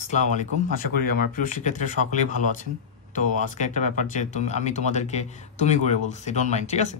আসসালামু আলাইকুম। আশা করি আমার প্রিয় শিক্ষার্থীরা সকলেই ভালো আছেন। তো আজকে একটা ব্যাপার যে আমি তোমাদেরকে তুমি করে বলছি, ডোন্ট মাইন্ড, ঠিক আছে?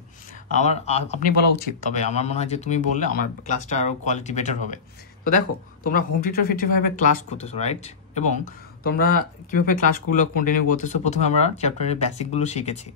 আপনি বলা উচিত, তবে আমার মনে হয় যে তুমি বললে আমার ক্লাসটা আরও কোয়ালিটি বেটার হবে। তো দেখো, তোমরা হোম টিউটর 55-এ ক্লাস করতেছো, রাইট? এবং তোমরা কীভাবে ক্লাসগুলো কন্টিনিউ করতেছো, প্রথমে আমরা চ্যাপ্টারের বেসিকগুলো শিখেছি।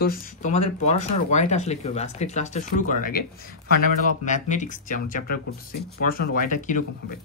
তো তোমাদের পড়াশোনার ওয়াইটা আসলে কী হবে? আজকে ক্লাসটা শুরু করার আগে ফান্ডামেন্টাল অফ ম্যাথমেটিক্স যে আমরা চ্যাপ্টার করতেছি, পড়াশোনার ওয়াইটা কীরকম হবে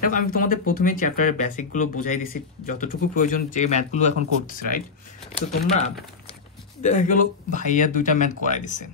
দেখো। আমি তোমাদের প্রথমে চ্যাপ্টারের বেসিকগুলো বুঝাই দিছি, যতটুকু প্রয়োজন যে ম্যাথগুলো এখন করতেছি, রাইট? তো তোমরা দেখা গেলো ভাইয়া 2টা ম্যাথ করাই দিছে,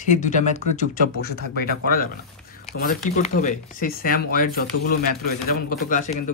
সেই 2টা ম্যাথ করে চুপচাপ বসে থাকবে, এটা করা যাবে না। তোমাদের কি করতে হবে? সেই স্যাম ওয়ের যতগুলো ম্যাথ রয়েছে, যেমন গত ক্লাসে কিন্তু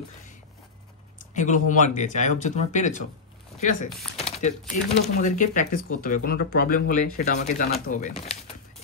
এগুলো হোমওয়ার্ক দিয়েছে, আই হোপ যে তোমরা পেরেছো, ঠিক আছে? এইগুলো তোমাদেরকে প্র্যাকটিস করতে হবে। কোনোটা প্রবলেম হলে সেটা আমাকে জানাতে হবে।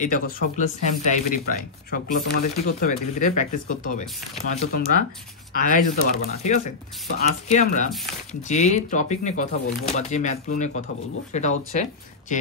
এই দেখো, সবগুলো সেম টাইপেরই প্রায়, সবগুলো তোমাদের কি করতে হবে? ধীরে ধীরে প্র্যাকটিস করতে হবে, নয়তো তোমরা আগায় যেতে পারবো না, ঠিক আছে? তো আজকে আমরা যে টপিক নিয়ে কথা বলবো বা যে ম্যাথগুলো নিয়ে কথা বলবো সেটা হচ্ছে যে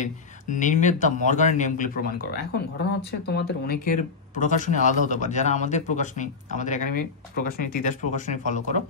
নির্মের দা মর্গানের নিয়মগুলি প্রমাণ করো। এখন ঘটনা হচ্ছে তোমাদের অনেকের প্রকাশনী আলাদা হতে পারে। যারা আমাদের প্রকাশনী, আমাদের একাডেমি প্রকাশনী, তিতাস প্রকাশনী ফলো করো,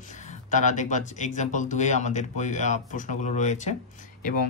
তারা দেখবা এক্সাম্পল 2-এ আমাদের বই প্রশ্নগুলো রয়েছে, এবং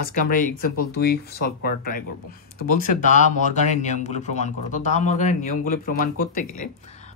আজকে আমরা এই এক্সাম্পল 2 সলভ করার ট্রাই করব। তো বলছে দা মর্গানের নিয়মগুলো প্রমাণ করো। তো দা মর্গানের নিয়মগুলো প্রমাণ করতে গেলে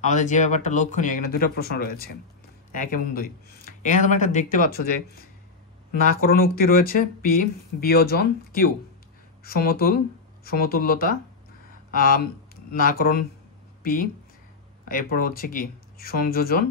আমাদের যে ব্যাপারটা লক্ষণীয়, এখানে 2টা প্রশ্ন রয়েছে, 1 এবং 2। এখানে তোমরা একটা দেখতে পাচ্ছ যে নাকরণ উক্তি রয়েছে, পি বিয়োজন কিউ, সমতুল্যতা, নাকরণ পি, এরপর হচ্ছে কি সংযোজন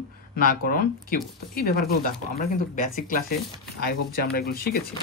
নাকরণ কিউ। তো এই ব্যাপারগুলো দেখো, আমরা কিন্তু বেসিক ক্লাসে আই হোপ যে আমরা এগুলো শিখেছি।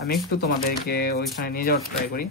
আমি একটু তোমাদেরকে ওইখানে নিয়ে যাওয়ার ট্রাই করি।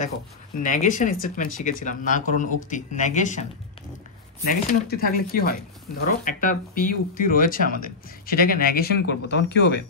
দেখো, নেগেশন স্টেটমেন্ট শিখেছিলাম, নাকরণ উক্তি, নেগেশন উক্তি থাকলে কি হয়? ধরো একটা পি উক্তি রয়েছে আমাদের, সেটাকে নেগেশন করব, তখন কি হবে?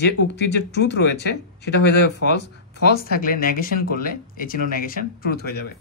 যে উক্তির যে ট্রুথ রয়েছে সেটা হয়ে যাবে ফলস। ফলস থাকলে নেগেশন করলে এই চিহ্ন নেগেশন ট্রুথ হয়ে যাবে।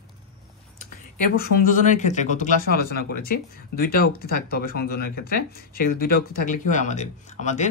এরপর সংযোজনের ক্ষেত্রে গত ক্লাসে আলোচনা করেছি, 2টা উক্তি থাকতে হবে সংযোজনের ক্ষেত্রে। সেক্ষেত্রে 2টা উক্তি থাকলে কি হয়? আমাদের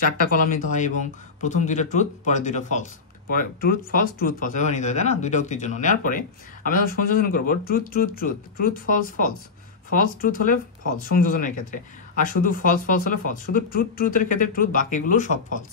4টা কলাম নিতে হয়, এবং প্রথম 2টা ট্রুথ, পরে 2টা ফলস, পরে ট্রুথ ফলস এভাবে নিতে হয়, তাই না? 2টা উক্তির জন্য নেওয়ার পরে আমরা সংযোজন করবো ট্রুথ ফলস ট্রুথ হলে ফলস সংযোজনের ক্ষেত্রে, আর শুধু ফলস হলে ফলস, শুধু ট্রুথের ক্ষেত্রে ট্রুথ, বাকিগুলো সব ফলস।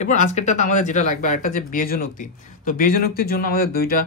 এরপর আজকেরটাতে আমাদের যেটা লাগবে আরেকটা যে বিয়োজন উক্তি। তো বিয়োজন উক্তির জন্য আমাদের 2টা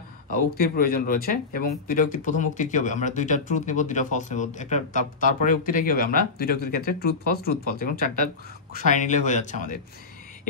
উক্তির প্রয়োজন রয়েছে, এবং 2টা উক্তির প্রথম উক্তির কি হবে? আমরা 2টা ট্রুথ নেব, 2টা ফলস নেব। একটা তারপরে উক্তিটা কি হবে? আমরা 2টা উক্তির ক্ষেত্রে ট্রুথ ফলস, এবং 4টা সারি নিলে হয়ে যাচ্ছে আমাদের।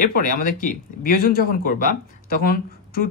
এরপরে আমাদের কি বিয়োজন যখন করবা, তখন ট্রুথ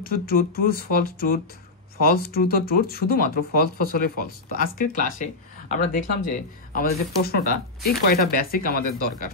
ফলস ট্রুথ, শুধুমাত্র ফলস হলে ফলস। তো আজকের ক্লাসে আমরা দেখলাম যে আমাদের যে প্রশ্নটা, এই কয়টা বেসিক আমাদের দরকার,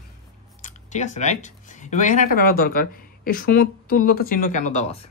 ঠিক আছে, রাইট? এবং এখানে একটা ব্যাপার দরকার, এই সমতুল্যতা চিহ্ন কেন দেওয়া আছে?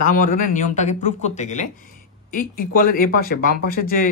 দা মর্গানের নিয়মটাকে প্রুফ করতে গেলে এই ইকুয়ালের এ পাশে বাম পাশে যে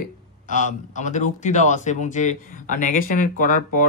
আমাদের উক্তি দেওয়া আছে, এবং যে নেগেশনের করার পর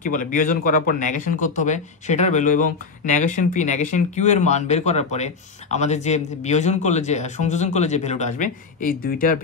কি বলে, বিয়োজন করার পর নেগেশন করতে হবে সেটার ভ্যালু, এবং নেগেশন পি নেগেশন কিউ এর মান বের করার পরে আমাদের যে বিয়োজন করলে, যে সংযোজন করলে যে ভ্যালুটা আসবে, এই 2টার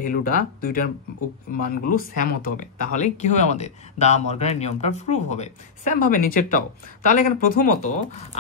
মানগুলো সেম হতে হবে। তাহলে কি হবে? আমাদের দা মর্গানের নিয়মটা প্রুফ হবে। সেম ভাবে নিচেরটাও। তাহলে এখানে প্রথমত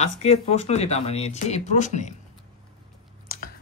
আজকের প্রশ্ন যেটা আমরা নিয়েছি, এই প্রশ্নে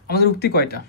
আমাদের উক্তি কয়টা?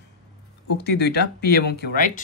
উক্তি 2টা, পি এবং কিউ, রাইট?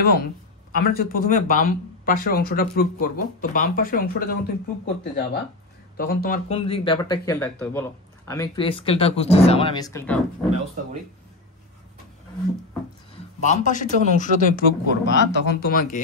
এবং আমরা প্রথমে বাম পাশের অংশটা প্রুভ করব। তো বাম পাশের অংশটা যখন তুমি প্রুভ করতে যাবা, তখন তোমার কোন দিক ব্যাপারটা খেয়াল রাখতে হবে বলো? আমি একটু স্কেলটা খুঁজতেছি, আমি স্কেলটা ব্যবস্থা করি। বাম পাশের যখন অংশটা তুমি প্রুভ করবা, তখন তোমাকে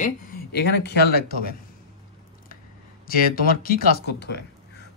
এখানে খেয়াল রাখতে হবে যে তোমার কি কাজ করতে হবে।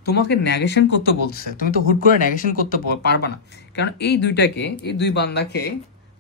তোমাকে নেগেশন করতে বলছে, তুমি তো হুট করে নেগেশন করতে পারবা না, কারণ এই 2টাকে, এই 2 বান্দাকে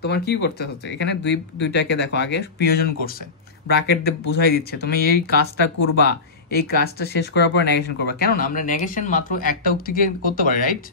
তোমার কি করতে হচ্ছে? এখানে 2টাকে দেখো, আগে বিয়োজন করছে, ব্র্যাকেট দিয়ে বুঝাই দিচ্ছে তুমি এই কাজটা করবা, এই কাজটা শেষ করার পর নেগেশন করবা। কেননা আমরা নেগেশন মাত্র একটা উক্তিকে করতে পারি, রাইট?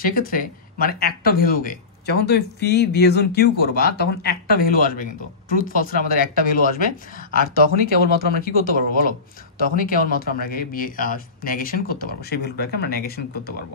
সেক্ষেত্রে মানে একটা ভ্যালুকে যখন তুমি পি বিয়োজন কিউ করবা, তখন একটা ভ্যালু আসবে, কিন্তু ট্রুথ ফলসের আমাদের একটা ভ্যালু আসবে, আর তখনই কেবলমাত্র আমরা কি করতে পারবো বলো? তখনই কেবলমাত্র আমরা নেগেশন করতে পারবো, সেই ভ্যালুটাকে আমরা নেগেশন করতে পারবো।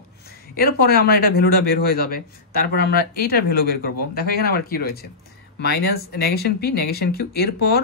এরপরে আমরা এটা ভ্যালুটা বের হয়ে যাবে, তারপর আমরা এইটার ভ্যালু বের করবো। দেখো এখানে আবার কি রয়েছে, minus negation P negation Q, এরপর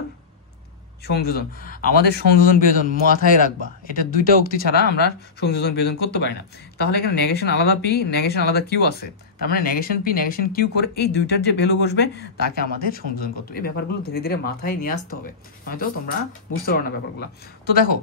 সংযোজন। আমাদের সংযোজন বিয়োজন মাথায় রাখবা, এটা 2টা উক্তি ছাড়া আমরা সংযোজন বিয়োজন করতে পারি না। তাহলে এখানে নেগেশন আলাদা পি নেগেশন আলাদা কিউ আছে, তার মানে নেগেশন পি নেগেশন কিউ করে এই 2টার যে ভ্যালু বসবে তাকে আমাদের সংযোজন করতে হবে। এই ব্যাপারগুলো ধীরে ধীরে মাথায় নিয়ে আসতে হবে, হয়তো তোমরা বুঝতে পারো না ব্যাপারগুলো। তো দেখো,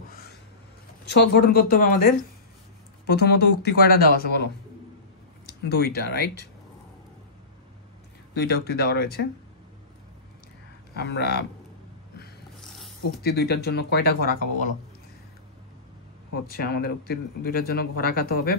ছক গঠন করতে হবে আমাদের। প্রথমত উক্তি কয়টা দেওয়া আছে বলো? 2টা, রাইট? 2টা উক্তি দেওয়া রয়েছে। আমরা উক্তি 2টার জন্য কয়টা ঘর আঁকাবো বলো? হচ্ছে আমাদের উক্তি 2টার জন্য ঘর আঁকাতে হবে।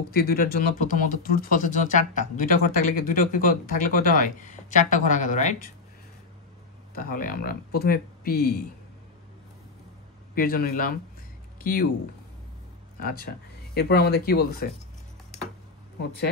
উক্তি 2টার জন্য প্রথমত ট্রুথ ফলসের জন্য 4টা, 2টা ঘর থাকলে কি 2টা উক্তি থাকলে কয়টা হয়? 4টা ঘর আঁকাতে, রাইট? তাহলে আমরা প্রথমে পি এর জন্য নিলাম কিউ। আচ্ছা, এরপর আমাদের কি বলতেছে হচ্ছে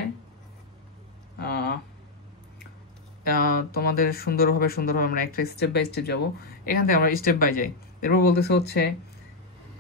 তোমাদের সুন্দরভাবে আমরা একটা স্টেপ বাই স্টেপ যাবো। এখান থেকে আমরা স্টেপ বাই যাই। এরপর বলতেছে হচ্ছে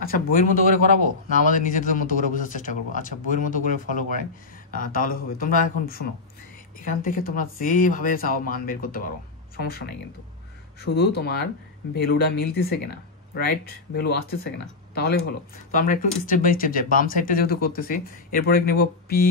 আচ্ছা বইয়ের মতো করে করাবো না আমাদের নিজেদের মতো করে বোঝার চেষ্টা করবো? আচ্ছা বইয়ের মতো করে ফলো করে তাহলে হবে। তোমরা এখন শুনো, এখান থেকে তোমরা যেভাবে চাও মান বের করতে পারো, সমস্যা নেই, কিন্তু শুধু তোমার ভ্যালুটা মিলতেছে কিনা, রাইট ভ্যালু আসতেছে কিনা, তাহলেই হলো। তো আমরা একটু স্টেপ বাই স্টেপ যাই। বাম সাইডটা যেহেতু করতেছি, এরপরে নেব পি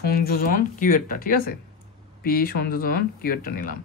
সংযোজন কিউ এরটা, ঠিক আছে? পি সংযোজন কিউ এরটা নিলাম।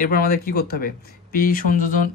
এরপর আমাদের কি করতে হবে? পি সংযোজন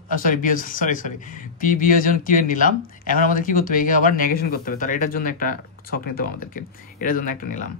পি বিয়োজন কিউ এর নিলাম। এখন আমাদের কি করতে হবে? একে আবার নেগেশন করতে হবে। তাহলে এটার জন্য একটা ছক নিতে হবে আমাদেরকে, এটার জন্য একটা নিলাম।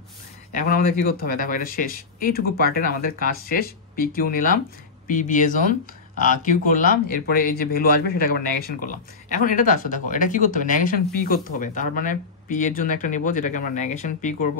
এখন আমাদের কি করতে হবে? দেখো এটা শেষ, এইটুকু পার্টের আমাদের কাজ শেষ। পি কিউ নিলাম, পি বিয়োজন কিউ করলাম, এরপরে এই যে ভ্যালু আসবে সেটাকে আবার নেগেশন করলাম। এখন এটাতে আসো, দেখো এটা কি করতে হবে? নেগেশন পি করতে হবে। তার মানে পি এর জন্য একটা নিব যেটাকে আমরা নেগেশন পি করব।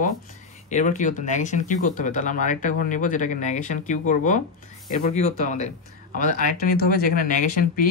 এরপর কি করতে হবে? নেগেশন কিউ করতে হবে। তাহলে আমরা আরেকটা ঘর নিব যেটাকে নেগেশন কিউ করব। এরপর কি করতে হবে? আমাদের আরেকটা নিতে হবে যেখানে নেগেশন পি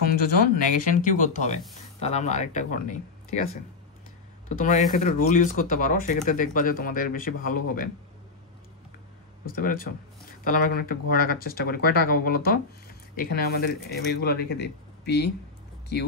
সংযোজন নেগেশন কিউ করতে হবে। তাহলে আমরা আরেকটা ঘর নিই, ঠিক আছে? তো তোমরা এর ক্ষেত্রে রুল ইউজ করতে পারো, সেক্ষেত্রে দেখবা যে তোমাদের বেশি ভালো হবে। বুঝতে পেরেছো? তাহলে আমরা এখন একটা ঘর আঁকার চেষ্টা করি। কয়টা আঁকাবো বলো তো? এখানে আমাদের এইগুলো রেখে দিই, পি কিউ।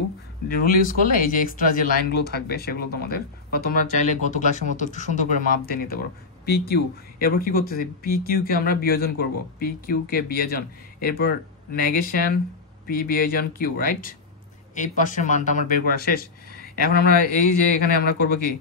রুল ইউজ করলে এই যে এক্সট্রা যে লাইনগুলো থাকবে সেগুলো তোমাদের, বা তোমরা চাইলে গত ক্লাসের মতো একটু সুন্দর করে মাপ দিয়ে নিতে পারো। পি কিউ, এরপর কি করতেছি? পি কিউ কে আমরা বিয়োজন করব, পি কিউ কে বিয়োজন, এরপর নেগেশন পি বিয়োজন কিউ, রাইট? এই পাশের মানটা আমার বের করা শেষ। এখন আমরা এই যে এখানে আমরা করব কি?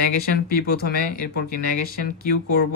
নেগেশন পি প্রথমে, এরপর কি নেগেশন কিউ করব,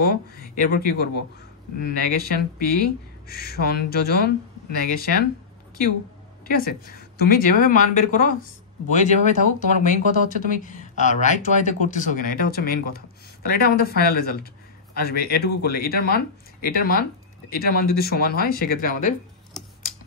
এরপর কি করব? নেগেশন পি সংযোজন নেগেশন কিউ, ঠিক আছে? তুমি যেভাবে মান বের করো, বইয়ে যেভাবে থাকুক, তোমার মেইন কথা হচ্ছে তুমি রাইট ওয়াইতে করতেছো কিনা, এটা হচ্ছে মেইন কথা। তাহলে এটা আমাদের ফাইনাল রেজাল্ট আসবে এটুকু করলে। এটার মান যদি সমান হয় সেক্ষেত্রে আমাদের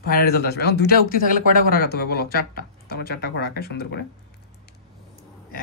ফাইনাল রেজাল্ট আসবে। এখন 2টা উক্তি থাকলে কয়টা ঘর আঁকাতে হবে বলো? 4টা। তো আমরা 4টা ঘর আঁকাই সুন্দর করে।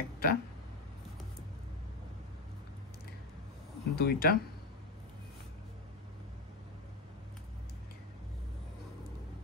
1টা, 2টা,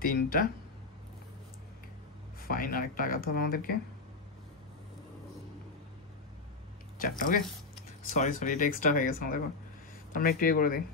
3টা, ফাইন, আরেকটা আঁকাতে হবে আমাদেরকে, 4টা। ওকে, সরি এটা এক্সট্রা হয়ে গেছে আমাদের। আমরা একটু ইয়ে করে দিই।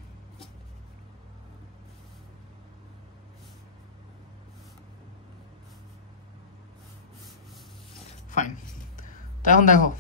ফাইন। তো এখন দেখো,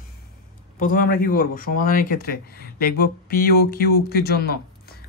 প্রথমে আমরা কি করব? সমাধানের ক্ষেত্রে লিখবো পি ও কিউ উক্তির জন্য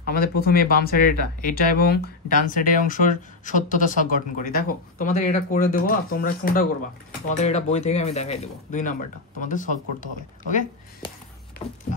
আমাদের প্রথমে বাম সাইডে এটা এবং ডান সাইডের অংশ সত্যতা ছক গঠন করি। দেখো তোমাদের এটা করে দেবো, আর তোমরা কোনটা করবা? তোমাদের এটা বই থেকে আমি দেখাই দেবো। 2 নাম্বারটা তোমাদের সলভ করতে হবে। ওকে,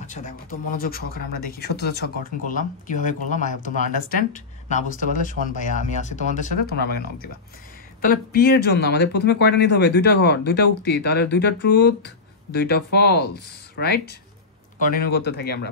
আচ্ছা দেখো তো মনোযোগ সহকারে আমরা দেখি সত্যতা ছক গঠন করলাম, কিভাবে করলাম। আই হোপ তোমরা আন্ডারস্ট্যান্ড। না বুঝতে পারলে শোন ভাইয়া আমি আছি তোমাদের সাথে, তোমরা আমাকে নক দিবা। তাহলে পি এর জন্য আমাদের প্রথমে কয়টা নিতে হবে? 2টা ঘর, 2টা উক্তি, তাহলে 2টা ট্রুথ, 2টা ফলস, রাইট? কন্টিনিউ করতে থাকি আমরা।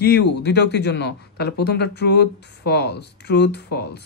কিউ 2টা উক্তির জন্য, তাহলে প্রথমটা ট্রুথ ফলস।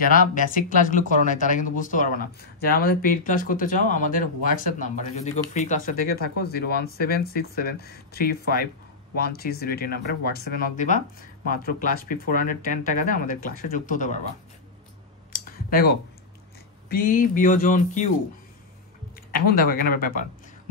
যারা বেসিক ক্লাসগুলো করো নাই তারা কিন্তু বুঝতে পারবে না। যারা আমাদের পেইড ক্লাস করতে চাও, আমাদের হোয়াটসঅ্যাপ নাম্বারে যদি কেউ ফ্রি ক্লাসটা দেখে থাকো 01767351308 নাম্বারে হোয়াটসঅ্যাপে নক দিবা। মাত্র ক্লাস ফি 410 টাকা দিয়ে আমাদের ক্লাসে যুক্ত হতে পারবা। দেখো পি বিয়োজন কিউ। এখন দেখো এখানে ব্যাপার,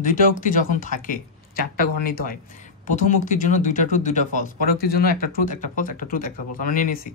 2টা উক্তি যখন থাকে 4টা ঘর নিতে হয়। প্রথম উক্তির জন্য 2টা ট্রুথ 2টা ফলস, পরের উক্তির জন্য একটা ট্রুথ একটা ফলস, একটা ট্রুথ একটা ফলস আমরা নিয়ে নিছি।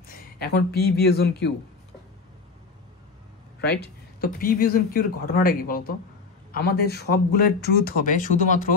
এখন পি বিয়োজন কিউ, রাইট? তো পি বিয়োজন কিউর ঘটনাটা কি বলতো? আমাদের সবগুলোর ট্রুথ হবে, শুধুমাত্র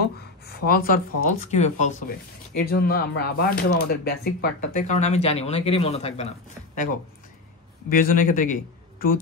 ফলস আর ফলস কিভাবে ফলস হবে। এর জন্য আমরা আবার যাবো আমাদের বেসিক পার্টটাতে, কারণ আমি জানি অনেকেরই মনে থাকবে না। দেখো বিয়োজনের ক্ষেত্রে কি truth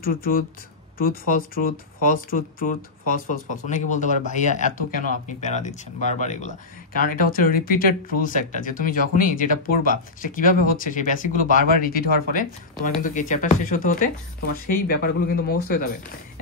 truth false truth, false truth truth, false false false. অনেকে বলতে পারে ভাইয়া এত কেন আপনি প্যারা দিচ্ছেন বারবার এগুলা, কারণ এটা হচ্ছে রিপিটেড রুলস একটা, যে তুমি যখনই যেটা পড়বা সেটা কিভাবে হচ্ছে সেই বেসিকগুলো বারবার রিপিট হওয়ার ফলে তোমার কিন্তু এই চ্যাপ্টার শেষ হতে হতে তোমার সেই ব্যাপারগুলো কিন্তু মুখস্থ হয়ে যাবে।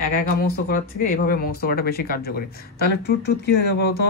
একা একা মুখস্থ করার থেকে এভাবে মুখস্থ করাটা বেশি কার্যকরী। তাহলে ট্রুথ ট্রুথ কি হয়ে যাবে বলতো?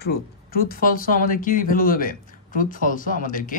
ট্রুথ। ট্রুথ ফলসও আমাদের কি ভ্যালু দেবে? ট্রুথ ফলসও আমাদেরকে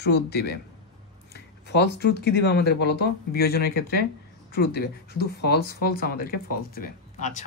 ট্রুথ দিবে। ফলস ট্রুথ কি দিবে আমাদের বলতো? বিয়োজনের ক্ষেত্রে ট্রুথ দিবে। শুধু ফলস ফলস আমাদেরকে ফলস দিবে। আচ্ছা,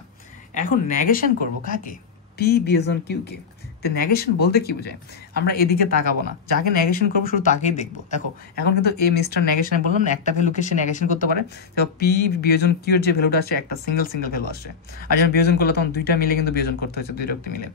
এখন নেগেশন করব কাকে? পি বিয়োজন কিউ কে। তো নেগেশন বলতে কি বোঝায়? আমরা এদিকে তাকাবো না, যাকে নেগেশন করবো শুধু তাকেই দেখবো। দেখো এখন কিন্তু এই মিস্টার নেগেশনে বললাম না, একটা ভ্যালুকে সে নেগেশন করতে পারে। দেখো পি বিয়োজন কিউ এর যে ভ্যালুটা আসছে একটা সিঙ্গেল ভ্যালু আসছে, আর যখন বিয়োজন করলে তখন দুইটা মিলে কিন্তু বিয়োজন করতে হচ্ছে, দুই রক্তি মিলে।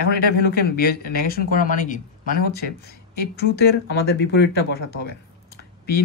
এখন এটা ভ্যালুকে নেগেশন করা মানে কি? মানে হচ্ছে এই ট্রুথের আমাদের বিপরীতটা বসাতে হবে। পি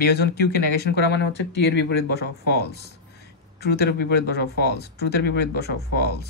বিয়োজন কিউকে নেগেশন করা মানে হচ্ছে টি এর বিপরীত বসাও ফলস, ট্রুথের বিপরীত বসাও ফলস, ট্রুথের বিপরীত বসাও ফলস,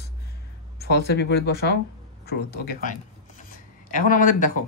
ফলসের বিপরীত বসাও ট্রুথ। Okay fine. এখন আমাদের দেখো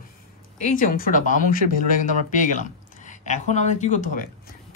এই যে অংশটা বাম অংশের ভ্যালুটা কিন্তু আমরা পেয়ে গেলাম। এখন আমাদের কি করতে হবে?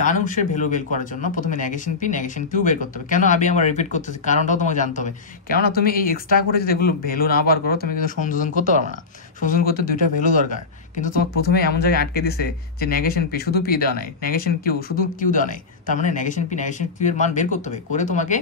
ডান অংশের ভ্যালু বের করার জন্য প্রথমে নেগেশন পি নেগেশন কিউ বের করতে হবে। কেন আমি আবার রিপিট করতেছি, কারণটাও তোমাকে জানতে হবে। কেননা তুমি এই এক্সট্রা করে যদি এগুলো ভ্যালু না বার করো তুমি কিন্তু সংযোজন করতে পারবে না। সংযোজন করতে দুইটা ভ্যালু দরকার, কিন্তু তোমার প্রথমে এমন জায়গায় আটকে দিছে যে নেগেশন পি শুধু পি দেওয়া নাই, নেগেশন কিউ শুধু কিউ দেওয়া নাই। তার মানে নেগেশন পি নেগেশন কিউ এর মান বের করতে হবে, করে তোমাকে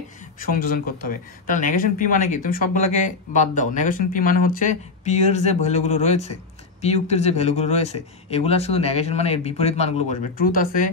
সংযোজন করতে হবে। তাহলে নেগেশন পি মানে কি? তুমি সবগুলোকে বাদ দাও। নেগেশন পি মানে হচ্ছে পি এর যে ভ্যালুগুলো রয়েছে, পি উক্তের যে ভ্যালুগুলো রয়েছে এগুলা শুধু নেগেশন মানে এর বিপরীত মানগুলো বসবে। ট্রুথ আছে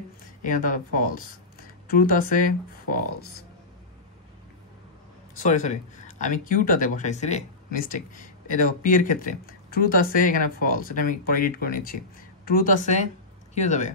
এখানে, তাহলে ফলস। ট্রুথ আছে ফলস, সরি আমি কিউটাতে বসাইছি রে, মিস্টেক। এই দেখো পি এর ক্ষেত্রে ট্রুথ আছে এখানে ফলস, এটা আমি পরে এডিট করে নিচ্ছি। ট্রুথ আছে কি হয়ে যাবে?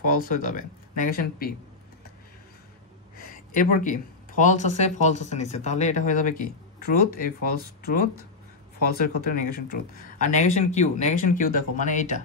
ফলস হয়ে যাবে, নেগেশন পি। এরপর কি? ফলস আছে নিচে, তাহলে এটা হয়ে যাবে কি? ট্রুথ, এই ফলস ট্রুথ, ফলসের ক্ষেত্রে নেগেশন ট্রুথ। আর নেগেশন কিউ দেখো মানে এইটার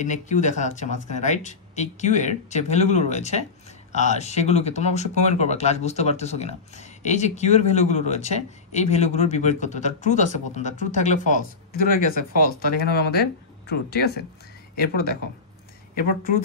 এই কিউ দেখা যাচ্ছে মাঝখানে, রাইট? এই কিউ এর যে ভ্যালুগুলো রয়েছে সেগুলোকে তোমরা অবশ্যই কমেন্ট করবা ক্লাস বুঝতে পারতেছো কিনা। এই যে কিউ এর ভ্যালুগুলো রয়েছে এই ভ্যালুগুলোর বিপরীত করতে হবে। তার ট্রুথ আছে প্রথম, তার ট্রুথ থাকলে ফলস, দ্বিতীয়টা কি আছে? ফলস, তাহলে এখানে হবে আমাদের ট্রুথ। ঠিক আছে, এরপর দেখো এরপর ট্রুথ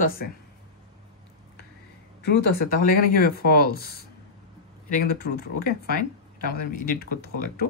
আছে তাহলে এখানে কি হবে? ফলস, এটা কিন্তু ট্রুথ। ওকে ফাইন, এটা আমাদের এডিট করতে হলো একটু।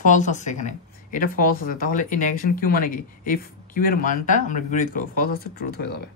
ফলস আছে এখানে, এটা ফলস আছে, তাহলে এই নেগেশন কিউ মানে কি? এই কিউ এর মানটা আমরা বিপরীত করবো, ফলস আছে ট্রুথ হয়ে যাবে।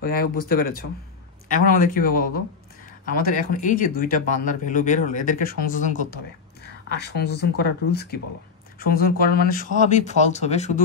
ওকে বুঝতে পেরেছো? এখন আমাদের কি হবে বলতো? আমাদের এখন এই যে দুইটা বান্দার ভ্যালু বের হলো এদেরকে সংযোজন করতে হবে। আর সংযোজন করার রুলস কি বলো? সংযোজন করার মানে সবই ফলস হবে, শুধু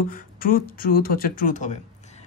ট্রুথ হচ্ছে ট্রুথ হবে।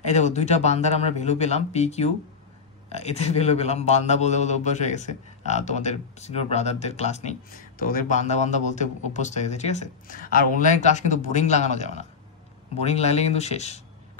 এই দেখো দুইটা বান্দার আমরা ভ্যালু পেলাম, পি কিউ, এদের ভ্যালু পেলাম। বান্দা বলতে অভ্যাস হয়ে গেছে, তোমাদের সিনিয়র ব্রাদারদের ক্লাস নেই তো ওদের বান্দা বলতে অভ্যস্ত হয়ে গেছে। ঠিক আছে, আর অনলাইন ক্লাস কিন্তু বোরিং লাগানো যাবে না, বোরিং লাগলে কিন্তু শেষ।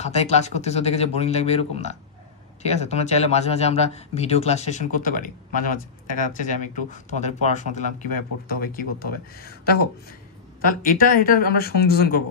খাতায় ক্লাস করতেছো দেখে যে বোরিং লাগবে এরকম না। ঠিক আছে, তোমরা চাইলে মাঝে মাঝে আমরা ভিডিও ক্লাস সেশন করতে পারি, মাঝে মাঝে দেখা যাচ্ছে যে আমি একটু তোমাদের পড়াশোনা দিলাম কীভাবে পড়তে হবে কী করতে হবে। দেখো তাহলে এটা আমরা সংযোজন করব।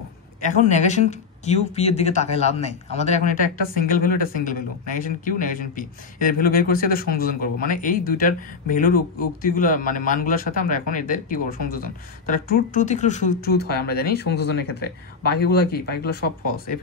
এখন নেগেশন কিউ পি এর দিকে তাকায় লাভ নাই, আমাদের এখন এটা একটা সিঙ্গেল ভ্যালু, এটা single value, negation Q negation P, এদের ভ্যালু বের করছি, এদের সংযোজন করবো। মানে এই দুইটার ভ্যালুর উক্তিগুলো মানে মানগুলোর সাথে আমরা এখন এদের কি করবো? সংযোজন। তাহলে ট্রুথ হয় আমরা জানি সংযোজনের ক্ষেত্রে, বাকিগুলো কি? বাকিগুলো সব false, F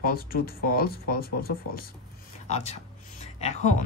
false truth false. আচ্ছা, এখন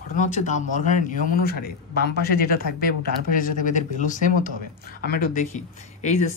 ঘটনা হচ্ছে দা মরগানের নিয়ম অনুসারে বাম পাশে যেটা থাকবে এবং ডান পাশে যেটা থাকবে এদের ভ্যালু সেম হতে হবে। আমরা একটু দেখি, এই যে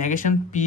নেগেশন পি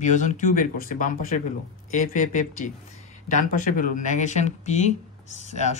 বিয়োজন কিউ বের করছে, বাম পাশের ভ্যালু এফ টি, ডান পাশের ভ্যালু নেগেশন পি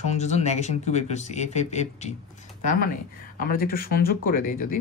সংযোজন নেগেশন কিউ বের করছি এফ টি। তার মানে আমরা যে একটু সংযোগ করে দিই, যদি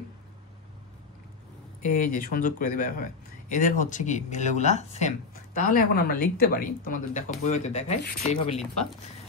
এই যে সংযোগ করে দিই এভাবে, এদের হচ্ছে কি ভ্যালুগুলা সেম। তাহলে এখন আমরা লিখতে পারি, তোমাদের দেখো বইতে দেখায় সেইভাবে লিখবা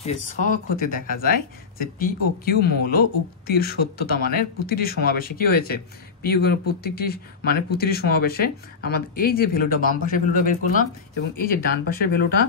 যে ছক হতে দেখা যায় যে পি ও কিউ মৌল উক্তির সত্যতা মানের প্রতিটি সমাবেশে কি হয়েছে? পি ও প্রতিটি সমাবেশে আমাদের এই যে ভ্যালুটা বাম পাশের ভ্যালুটা বের করলাম এবং এই যে ডান পাশের ভ্যালুটা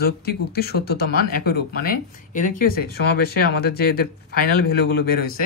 যৌক্তিক উক্তির সত্যতা মান একই রূপ। মানে এদের কি হয়েছে? সমাবেশে আমাদের যে এদের ফাইনাল ভ্যালুগুলো বের হয়েছে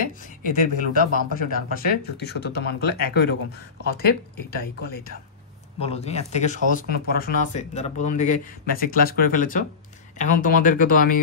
এদের ভ্যালুটা বাম পাশে ডান পাশে যৌক্তিক সত্যতা মানগুলো একই রকম, অতএব এটা ইকুয়াল এটা। বলো তুমি এর থেকে সহজ কোনো পড়াশোনা আছে? যারা প্রথম দিকে বেসিক ক্লাস করে ফেলেছো, এখন তোমাদেরকে তো আমি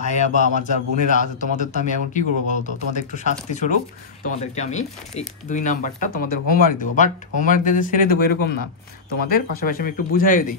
ভাইয়া বা আমার যারা বোনেরা আছে তোমাদের তো আমি এখন কি করবো বলতো? তোমাদের একটু শাস্তি স্বরূপ তোমাদেরকে আমি এই 2 নাম্বারটা তোমাদের হোমওয়ার্ক দেবো। বাট হোমওয়ার্ক দিয়ে ছেড়ে দেবো এরকম না, তোমাদের পাশাপাশি আমি একটু বুঝাইও দিই।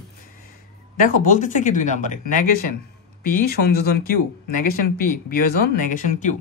দেখো বলতেছে কি 2 নাম্বারে নেগেশন পি সংযোজন কিউ, নেগেশন পি বিয়োজন নেগেশন কিউ।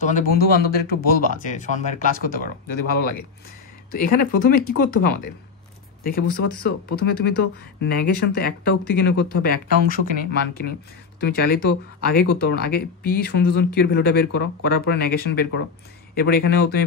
তোমাদের বন্ধু বান্ধবদের একটু বলবা যে শোন ভাইয়ের ক্লাস করতে পারো যদি ভালো লাগে। তো এখানে প্রথমে কি করতে হবে আমাদের দেখে বুঝতে পারতেছো, প্রথমে তুমি তো নেগেশন তো একটা উক্তি কিনে করতে হবে, একটা অংশ কিনে মান কিনে। তুমি চাইলেই তো আগেই করতে পারো না, আগে পি সংযোজন কিউর ভ্যালুটা বের করো, করার পরে নেগেশন বের করো, এরপর এখানেও তুমি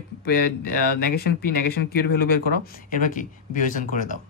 নেগেশন পি নেগেশন কিউর ভ্যালু বের করো, এরপর কি বিয়োজন করে দাও।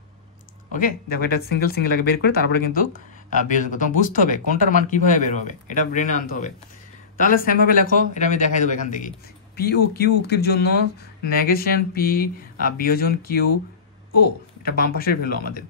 ওকে, দেখো এটা সিঙ্গেল সিঙ্গেল আগে বের করে তারপরে কিন্তু বিয়োজন করো। তোমার বুঝতে হবে কোনটার মান কিভাবে বের হবে, এটা ব্রেনে আনতে হবে। তাহলে সেমভাবে লেখো, এটা আমি দেখাই দেবো এখান থেকে। পি ও কিউ উক্তির জন্য নেগেশন পি বিয়োজন কিউ ও, এটা বাম পাশের ভ্যালু আমাদের,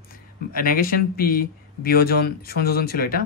নেগেশন পি বিয়োজন সংযোজন ছিল, এটা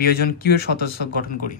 বিয়োজন কিউ এর সদস্য গঠন করি।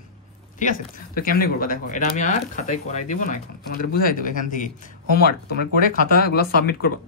ঠিক আছে, তো কেমনি করবা দেখো, এটা আমি আর খাতায় করাই দিব না, এখন তোমাদের বুঝাই দেবো এখান থেকে। হোমওয়ার্ক তোমরা করে খাতাগুলো সাবমিট করবা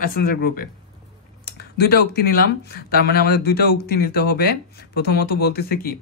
মেসেঞ্জার গ্রুপে। দুইটা উক্তি নিলাম, তার মানে আমাদের দুইটা উক্তি নিতে হবে। প্রথমত বলতেছে কি,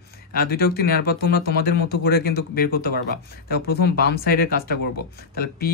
দুইটা উক্তি নেওয়ার পর তোমরা তোমাদের মতো করে কিন্তু বের করতে পারবা। দেখো প্রথম বাম সাইডের কাজটা করব, তাহলে পি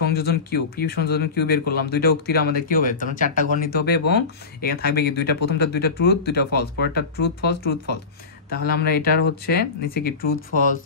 সংযোজন কিউ, পি সংযোজন কিউ বের করলাম। দুইটা উক্তির আমাদের কি হবে, তার মানে 4টা ঘর নিতে হবে, এবং এখানে থাকবে কি দুইটা, প্রথমটা দুইটা ট্রুথ দুইটা ফলস, পরেরটা ট্রুথ ফলস ট্রুথ ফলস। তাহলে আমরা এটার হচ্ছে নিচে কি ট্রুথ ফলস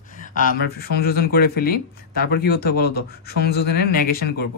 আমরা সংযোজন করে ফেলি। তারপর কি করতে হবে বলো তো, সংযোজনের নেগেশন করব।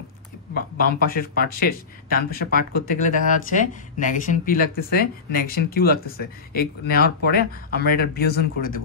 বাম পাশের পার্ট শেষ, ডান পাশের পার্ট করতে গেলে দেখা যাচ্ছে নেগেশন পি লাগতেছে, নেগেশন কিউ লাগতেছে। এই নেওয়ার পরে আমরা এটা বিয়োজন করে দেব,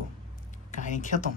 কাহিনী খতম।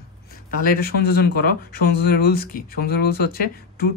তাহলে এটা সংযোজন করো। সংযোজনের রুলস কি, সংযোজনের রুলস হচ্ছে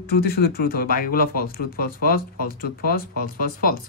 ট্রুথই শুধু ট্রুথ হবে, বাকিগুলো false, truth false false, false truth false, false false false.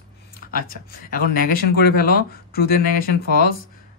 আচ্ছা, এখন নেগেশন করে ফেলো, ট্রুথের নেগেশন ফলস।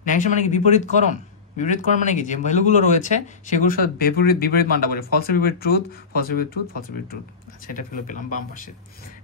নেগেশন মানে কি, বিপরীতকরণ। বিপরীতকরণ মানে কি, যে ভ্যালুগুলো রয়েছে সেগুলোর সাথে বিপরীত মানটা বলে, ফলসের বিপরীত ট্রুথ, ফলসের বিপরীত ট্রুথ, ফলসের বিপরীত ট্রুথ। আচ্ছা, এটা ফেলে পেলাম বাম পাশে।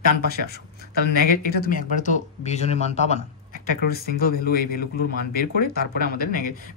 ডান পাশে আসো, তাহলে এটা তুমি একবারে তো বিয়োজনের মান পাবা না, একটা করে সিঙ্গেল ভ্যালু, এই ভ্যালুগুলোর মান বের করে তারপরে আমাদের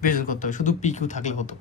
বিয়োজন করতে হবে। শুধু পি কিউ থাকলে হতো,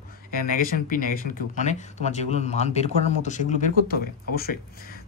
নেগেশন পি নেগেশন কিউ মানে তোমার যেগুলোর মান বের করার মতো সেগুলো বের করতে হবে অবশ্যই।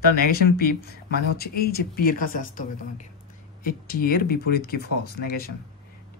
তাহলে নেগেশন পি মানে হচ্ছে এই যে পি এর কাছে আসতে হবে তোমাকে, এই টি এর বিপরীত কি, ফলস, নেগেশন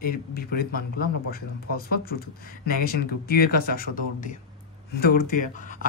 এর বিপরীত মানগুলো আমরা বসে দিলাম, false false true true. Negation Q, Q এর কাছে আসো, দৌড় দিয়ে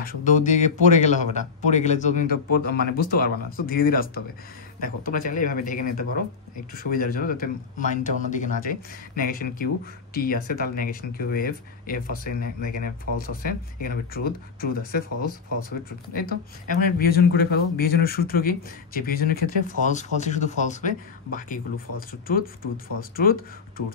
আসো, দৌড় দিয়ে গিয়ে পড়ে গেলে হবে না, পড়ে গেলে তুমি তো মানে বুঝতে পারবে না, তো ধীরে ধীরে আসতে হবে। দেখো তোমরা চাইলে এইভাবে দেখে নিতে পারো একটু সুবিধার জন্য, যাতে মাইন্ডটা অন্যদিকে না যায়। নেগেশন কিউ টি আছে, তাহলে নেগেশন কিউ এফ, এফ আছে, এখানে ফলস আছে, এখানে হবে ট্রুথ, ট্রুথ আছে, ফলস, ফলস হবে ট্রুথ। এই তো এখন এর বিয়োজন করে ফেলো। বিয়োজনের সূত্র কি, যে বিয়োজনের ক্ষেত্রে ফলস ফলসে শুধু ফলস হবে, বাকিগুলো false to truth, truth false truth, truth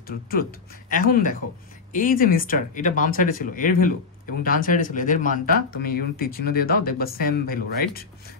truth truth. এখন দেখো এই যে মিস্টার, এটা বাম সাইডে ছিল এর ভ্যালু, এবং ডান সাইডে ছিল এদের মানটা, তুমি তীর চিহ্ন দিয়ে দাও, দেখবা same value, right,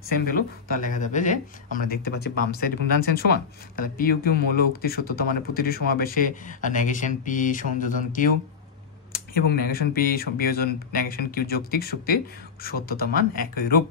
same value. তাহলে দেখা যাবে যে আমরা দেখতে পাচ্ছি বাম সাইড এবং ডান সাইড সমান। তাহলে পি ইউ কিউ মৌল উক্তির সত্যতা মানে প্রতিটি সমাবেশে নেগেশন পি সংযোজন কিউ এবং নেগেশন পি বিয়োজন নেগেশন কিউ যৌক্তিক শক্তির সত্যতা মান একই রূপ,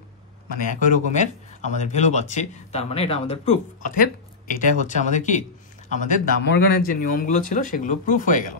মানে একই রকমের আমাদের ভ্যালু পাচ্ছি। তার মানে এটা আমাদের প্রুফ, অর্থাৎ এটাই হচ্ছে আমাদের কি, আমাদের দা মর্গানের যে নিয়মগুলো ছিল সেগুলো প্রুফ হয়ে গেল।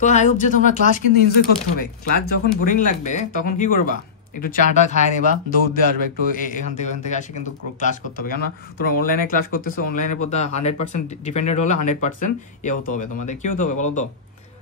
তো আই হোপ যে তোমরা ক্লাস কিন্তু এনজয় করতে হবে। ক্লাস যখন বোরিং লাগবে তখন কি করবা, একটু চাটা খায় নেবা, দৌড় দিয়ে আসবে, একটু এখান থেকে আসে কিন্তু ক্লাস করতে হবে। কেননা তোমরা অনলাইনে ক্লাস করতেছো, অনলাইনের প্রতি 100% ডিপেন্ডেন্ট হলে 100% হতে হবে, তোমাদের কি হতে হবে বলো তো,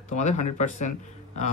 তোমাদের 100%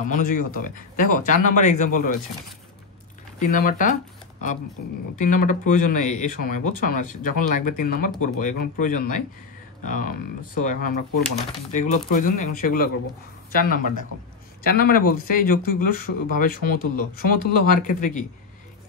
মনোযোগী হতে হবে। দেখো 4 নাম্বার এক্সাম্পল রয়েছে, 3 নাম্বারটা প্রয়োজন নেই এই সময়, বুঝছো, আমরা যখন লাগবে 3 নাম্বার করবো, এখন প্রয়োজন নাই। সো এখন আমরা করবো না, যেগুলো প্রয়োজন এখন সেগুলো করবো। 4 নাম্বার দেখো, 4 নাম্বারে বলছে এই যৌক্তিকগুলো ভাবে সমতুল্য হওয়ার ক্ষেত্রে কি,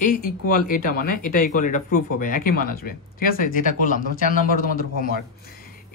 এই ইকুয়াল এটা মানে এটা ইকুয়াল এটা প্রুফ হবে, একই মান আসবে। ঠিক আছে, যেটা করলাম তোমার 4 নাম্বার তোমাদের হোমওয়ার্ক,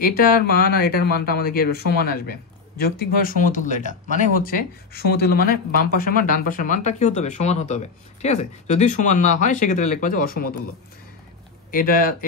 এটার মান আর এটার মানটা আমাদের কি আসবে, সমান আসবে। যৌক্তিকভাবে সমতুল্য, এটা মানে হচ্ছে সমতুল্য মানে বাম পাশের মান ডান পাশের মানটা কি হতে হবে, সমান হতে হবে। ঠিক আছে, যদি সমান না হয় সেক্ষেত্রে লিখবা যে অসমতুল্য।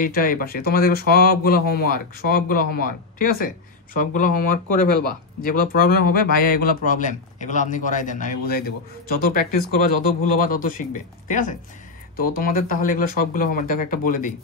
এইটা এই পাশে তোমাদের সবগুলো হোমওয়ার্ক, ঠিক আছে, সবগুলো হোমওয়ার্ক করে ফেলবা। যেগুলো প্রবলেম হবে ভাইয়া এগুলো প্রবলেম, এগুলো আপনি করাই দেন, আমি বুঝাই দেবো। যত প্র্যাকটিস করবা, যত ভুল হবা, তত শিখবে। ঠিক আছে, তো তোমাদের তাহলে এগুলো সবগুলো হোমওয়ার্ক দেখো, একটা বলে দিই।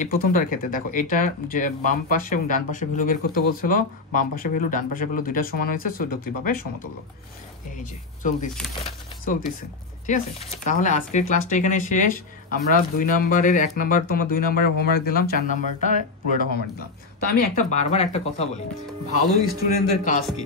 এই প্রথমটার ক্ষেত্রে দেখো, এটা যে বাম পাশে এবং ডান পাশে ভ্যালু বের করতে বলছিল, বাম পাশে ভ্যালু ডান পাশে ভ্যালু দুইটা সমান হয়েছে, যৌক্তিকভাবে সমতুল্য। এই যে চলতেছে। ঠিক আছে, তাহলে আজকের ক্লাসটা এখানে শেষ। আমরা 2 নাম্বারের 1 নাম্বার তোমার 2 নাম্বারের হোমওয়ার্ক দিলাম, 4 নাম্বারটা পুরোটা হোমওয়ার্ক দিলাম। তো আমি বারবার একটা কথা বলি, ভালো স্টুডেন্টদের কাজ কি,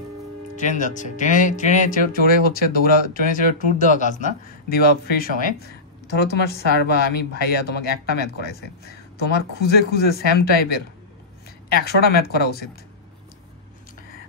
ট্রেন যাচ্ছে, ট্রেনে চড়ে হচ্ছে ট্রেনে চড়ে ট্যুর দেওয়া কাজ না, দিবা ফ্রি সময়ে। ধরো তোমার স্যার বা আমি ভাইয়া তোমাকে একটা ম্যাথ করাইছে, তোমার খুঁজে সেম টাইপের 100টা ম্যাথ করা উচিত।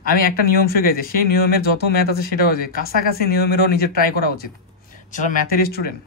আমি একটা নিয়ম শিখেছি, সেই নিয়মের যত ম্যাথ আছে সেটা হচ্ছে কাছাকাছি নিয়মেরও নিজে ট্রাই করা উচিত। যারা ম্যাথের স্টুডেন্ট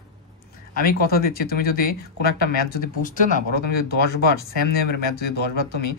আমি কথা দিচ্ছি তুমি যদি কোনো একটা ম্যাথ যদি বুঝতে না পারো, তুমি যদি 10 বার সেম নিয়মের ম্যাথ যদি 10 বার তুমি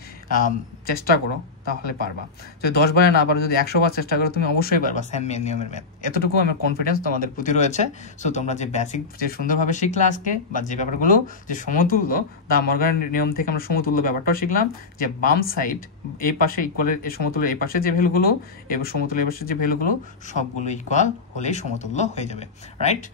চেষ্টা করো তাহলে পারবা। যদি 10 বারে না পারো, যদি 100 বার চেষ্টা করো, তুমি অবশ্যই পারবা সেম নিয়মের ম্যাথ। এতটুকু আমার কনফিডেন্স তোমাদের প্রতি রয়েছে। সো তোমরা যে বেসিক যে সুন্দরভাবে শিখলে আজকে, বা যে ব্যাপারগুলো যে সমতুল্য, দা মর্গানের নিয়ম থেকে আমরা সমতুল্য ব্যাপারটাও শিখলাম, যে বাম সাইড এই পাশে ইকুয়ালের সমতুল্য এই পাশে যে ভ্যালুগুলো এবং সমতুল্য এই পাশে যে ভ্যালুগুলো সবগুলো ইকুয়াল হলেই সমতুল্য হয়ে যাবে, রাইট?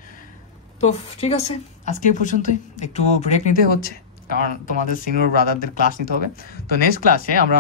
তো ঠিক আছে, আজকে এই পর্যন্তই। একটু ব্রেক নিতে হচ্ছে কারণ তোমাদের সিনিয়র ব্রাদারদের ক্লাস নিতে হবে। তো নেক্সট ক্লাসে আমরা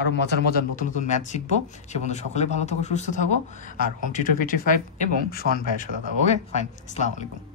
আরও মজার মজার নতুন নতুন ম্যাথ শিখবো। সে পর্যন্ত সকলে ভালো থাকো, সুস্থ থাকো, আর হোম টিউটর 55 এবং সোহান ভাইয়ের সাথে থাকো। ওকে ফাইন, আসসালামু আলাইকুম।